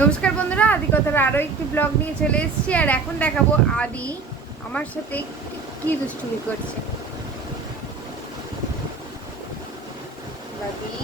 নমস্কার বন্ধুরা, আদি কথার আরও একটি ব্লগ নিয়ে চলে এসেছি। আর এখন দেখাবো আদি আমার সাথে কি দুষ্টুমি করছে। বাবি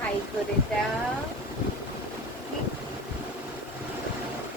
হাই করে দাও।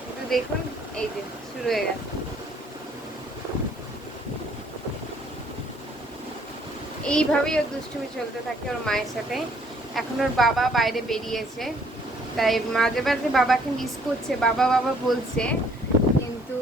কিন্তু দেখুন, এই যে শুরু হয়ে গেছে। এইভাবেই ওর দুষ্টুমি চলতে থাকে ওর মায়ের সাথে। এখন ওর বাবা বাইরে বেরিয়েছে, তাই মাঝে মাঝে বাবাকে মিস করছে, বাবা বাবা বলছে, কিন্তু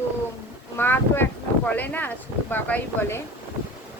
মা তো এখনো বলে না, শুধু বাবাই বলে।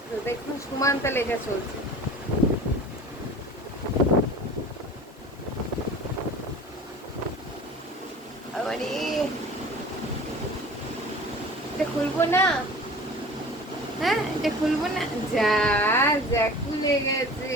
তো দেখুন সমান তালে এটা চলছে। আরে এটা খুলবো না, হ্যাঁ এটা খুলবো না। যা যা খুলে গেছে,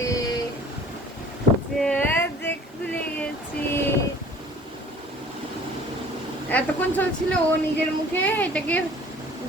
যা যা খুলে গেছে। এতক্ষণ চলছিল ও নিজের মুখে এটাকে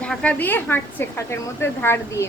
ঢাকা দিয়ে হাঁটছে, খাটের মধ্যে ধার দিয়ে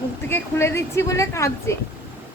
মুখ থেকে খুলে দিচ্ছি বলে কাঁদছে।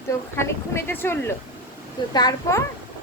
তো খানিকক্ষণ এটা চললো, তো তারপর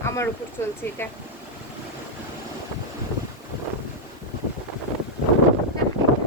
আমার উপর চলছে এটা।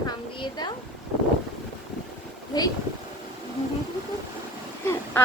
হাম দিয়ে দাও,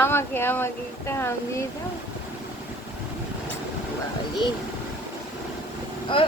আমাকে আমাকে একটা হাম দিয়ে দাও।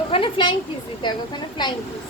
ওখানে ফ্লাইং কিস দিতে হবে, ওখানে ফ্লাইং কিস।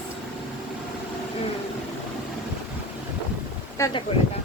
টাটা করে দাও।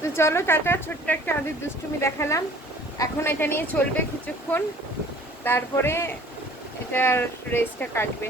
তো চলো টাটা, ছোট্ট একটা আদির দুষ্টুমি দেখালাম। এখন এটা নিয়ে চলবে কিছুক্ষণ, তারপরে এটার রেসটা কাটবে।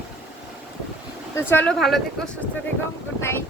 তো চলো, ভালো থেকো, সুস্থ থেকো, গুড নাইট।